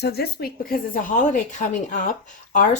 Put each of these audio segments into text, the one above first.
So this week, because there's a holiday coming up, our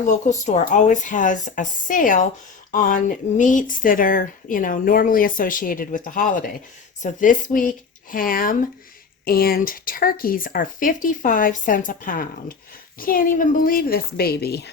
local store always has a sale on meats that are, normally associated with the holiday. So this week, ham and turkeys are 55 cents a pound. Can't even believe this, baby.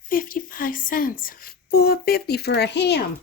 55 cents. 4.50 for a ham.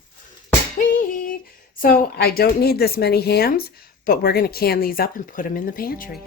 Whee! So I don't need this many hams, but we're going to can these up and put them in the pantry.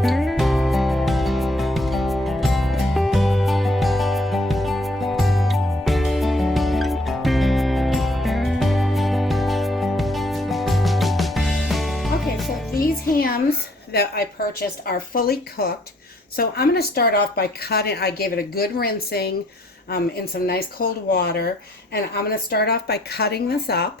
These hams that I purchased are fully cooked. So I'm going to start off by cutting. I gave it a good rinsing in some nice cold water. And I'm going to start off by cutting this up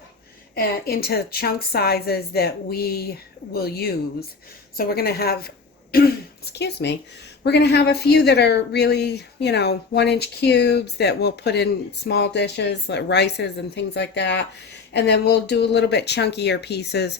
into chunk sizes that we will use. So we're going to have, excuse me, we're going to have a few that are really, 1-inch cubes that we'll put in small dishes like rices and things like that. And then we'll do a little bit chunkier pieces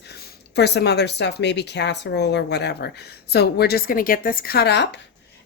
for some other stuff, maybe casserole or whatever. So we're just going to get this cut up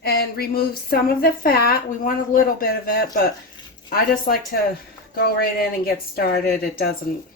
and remove some of the fat. We want a little bit of it, but I just like to go right in and get started. It doesn't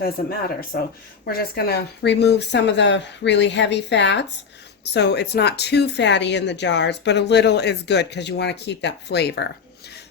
matter. So we're just going to remove some of the really heavy fats. So it's not too fatty in the jars, but a little is good because you want to keep that flavor.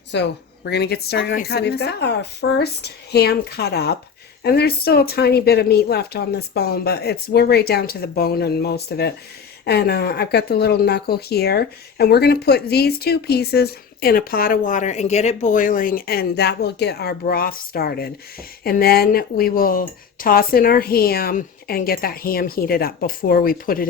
So we're going to get started on cutting this up. We've got our first ham cut up. And there's still a tiny bit of meat left on this bone, but we're right down to the bone on most of it. And I've got the little knuckle here. And we're going to put these two pieces in a pot of water and get it boiling, and that will get our broth started. And then we will toss in our ham and get that ham heated up before we put it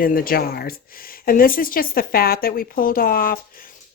in the jars. And this is just the fat that we pulled off.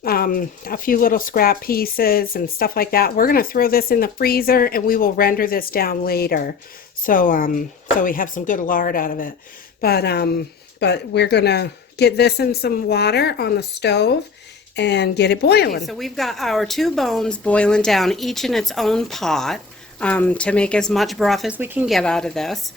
A few little scrap pieces and stuff like that. We're going to throw this in the freezer and we will render this down later. So we have some good lard out of it. But we're going to get this in some water on the stove and get it boiling. Okay, so we've got our two bones boiling down, each in its own pot, to make as much broth as we can get out of this.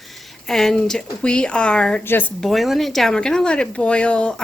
And we are just boiling it down. We're going to let it boil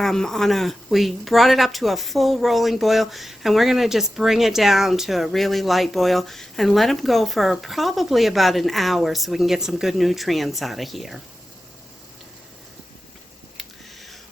we brought it up to a full rolling boil, and we're going to just bring it down to a really light boil and let it go for probably about an hour so we can get some good nutrients out of here.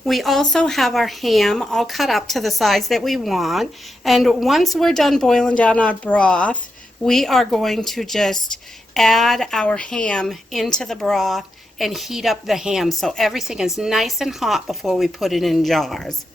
We also have our ham all cut up to the size that we want, and once we're done boiling down our broth, we are going to just add our ham into the broth and heat up the ham so everything is nice and hot before we put it in jars.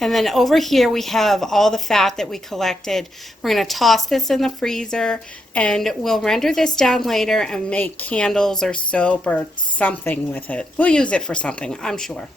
And then over here we have all the fat that we collected. We're going to toss this in the freezer and we'll render this down later and make candles or soap or something with it. We'll use it for something, I'm sure.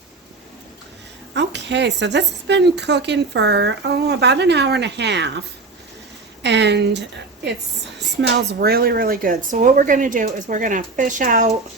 Okay, so this has been cooking for about an hour and a half. And it smells really, really good. So what we're going to do is we're going to fish out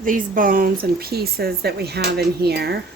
these bones and pieces that we have in here.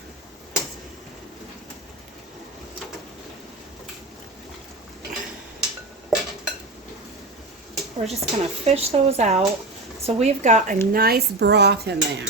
We're just going to fish those out. So we've got a nice broth in there.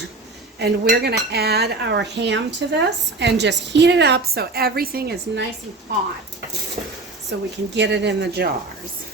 And we're going to add our ham to this and just heat it up so everything is nice and hot, so we can get it in the jars.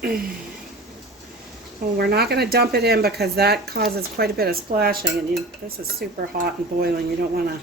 Well, we're not going to dump it in because that causes quite a bit of splashing, and this is super hot and boiling. You don't want to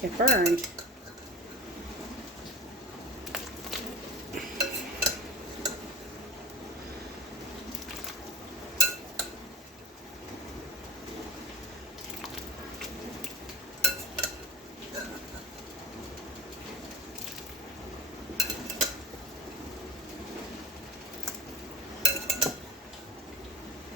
get burned.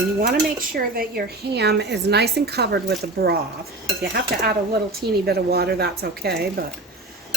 And you want to make sure that your ham is nice and covered with the broth. If you have to add a little teeny bit of water, that's okay, but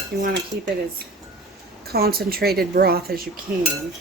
you want to keep it as concentrated broth as you can.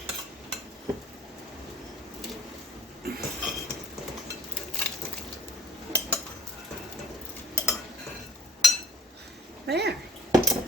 There.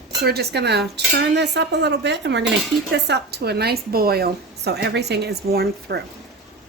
So we're just going to turn this up a little bit, and we're going to heat this up to a nice boil so everything is warmed through.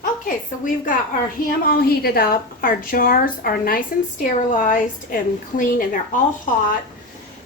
Okay, so we've got our ham all heated up. Our jars are nice and sterilized and clean, and they're all hot.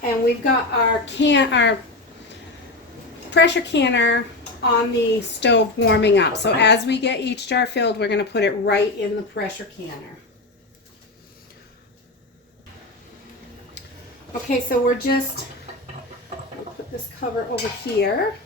And we've got our pressure canner on the stove warming up. So as we get each jar filled, we're going to put it right in the pressure canner. Okay, so we're just put this cover over here.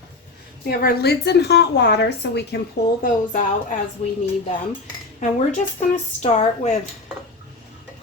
We have our lids in hot water so we can pull those out as we need them. And we're just going to start with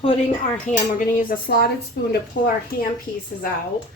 putting our ham. We're going to use a slotted spoon to pull our ham pieces out.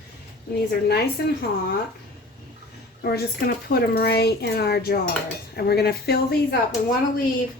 And these are nice and hot. And we're just going to put them right in our jars. And we're going to fill these up. We want to leave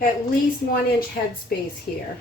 at least 1 inch headspace here.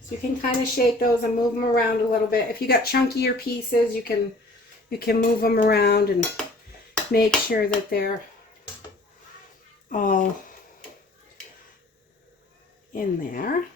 So you can kind of shake those and move them around a little bit. If you got chunkier pieces, you can move them around and make sure that they're all in there.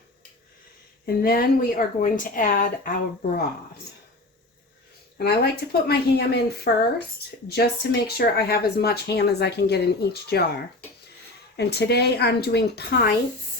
And then we are going to add our broth. And I like to put my ham in first, just to make sure I have as much ham as I can get in each jar. And today I'm doing pints.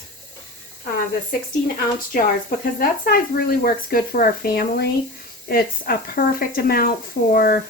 The 16-ounce jars, because that size really works good for our family. It's a perfect amount for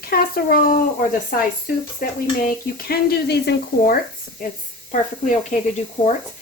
casserole or the size soups that we make. You can do these in quarts. It's perfectly okay to do quarts.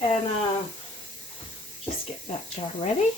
And just get that jar ready.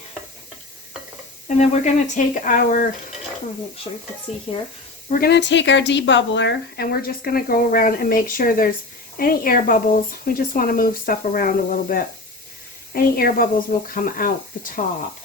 And then we're going to take our, make sure you can see here, we're going to take our debubbler and we're just going to go around and make sure there's any air bubbles. We just want to move stuff around a little bit. Any air bubbles will come out the top.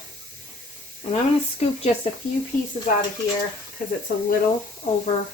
And I'm going to scoop just a few pieces out of here because it's a little over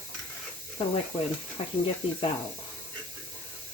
the liquid. If I can get these out.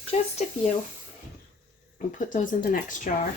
Just a few. And put those in the next jar.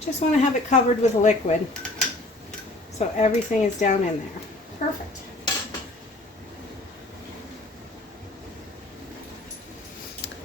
Just want to have it covered with liquid so everything is down in there. Perfect.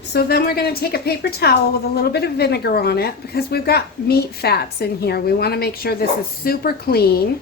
So then we're going to take a paper towel with a little bit of vinegar on it because we've got meat fats in here. We want to make sure this is super clean.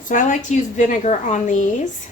So I like to use vinegar on these.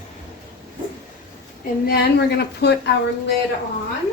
And then we're going to put our lid on.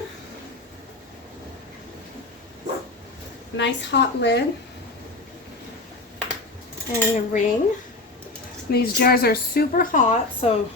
Nice hot lid. And a ring. And these jars are super hot, so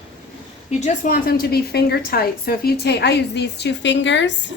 you just want them to be finger tight. So if you take, I use these 2 fingers.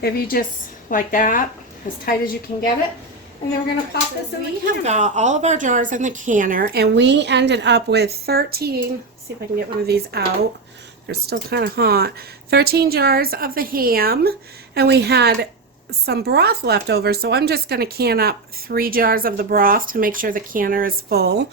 If you just, like that, as tight as you can get it. And then we're going to pop this in the canner. We have got all of our jars in the canner, and we ended up with 13, see if I can get one of these out. They're still kind of hot. 13 jars of the ham, and we had some broth left over, so I'm just going to can up 3 jars of the broth to make sure the canner is full.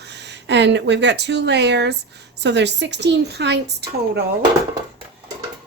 And we've got 2 layers, so there's 16 pints total.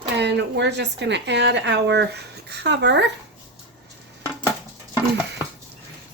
And we're just going to add our cover.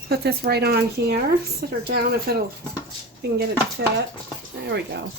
Put this right on here. Sit her down if we can get it to fit. There we go.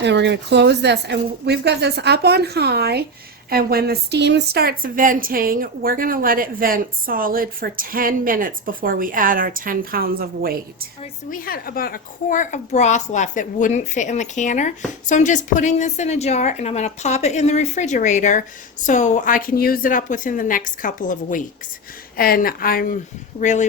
And we're going to close this. And we've got this up on high. And when the steam starts venting, we're going to let it vent solid for 10 minutes before we add our 10 pounds of weight. All right, so we had about a quart of broth left that wouldn't fit in the canner. So I'm just putting this in a jar and I'm going to pop it in the refrigerator so I can use it up within the next couple of weeks. And I'm really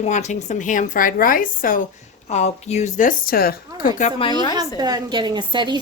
wanting some ham fried rice, so I'll use this to cook up my rice. We have been getting a steady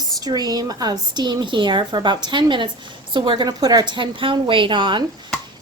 stream of steam here for about 10 minutes. So we're going to put our 10-pound weight on,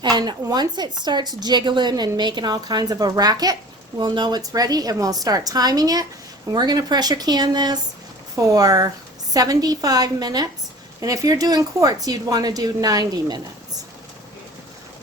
and once it starts jiggling and making all kinds of a racket, we'll know it's ready and we'll start timing it. And we're going to pressure can this for 75 minutes, and if you're doing quarts, you'd want to do 90 minutes.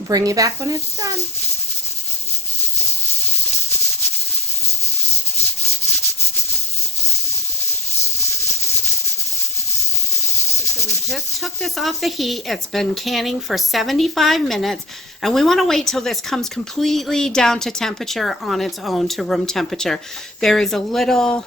Bring you back when it's done. So we just took this off the heat. It's been canning for 75 minutes, and we want to wait till this comes completely down to temperature on its own, to room temperature. There is a little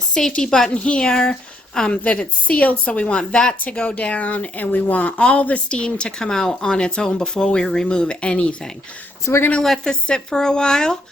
safety button here that it's sealed, so we want that to go down, and we want all the steam to come out on its own before we remove anything. So we're going to let this sit for a while,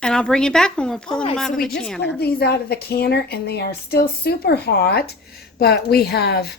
and I'll bring you back when we're pulling them out of the canner. So we just pulled these out of the canner, and they are still super hot, but we have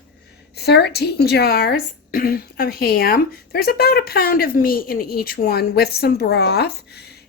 13 jars of ham. There's about a pound of meat in each one with some broth,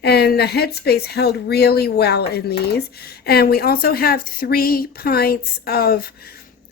and the headspace held really well in these. And we also have 3 pints of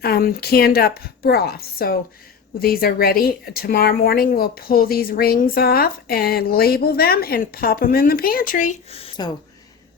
canned up broth. So these are ready. Tomorrow morning we'll pull these rings off and label them and pop them in the pantry. So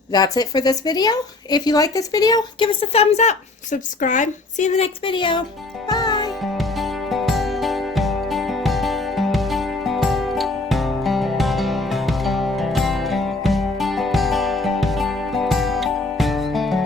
that's it for this video. If you like this video, give us a thumbs up. Subscribe. See you in the next video. Bye.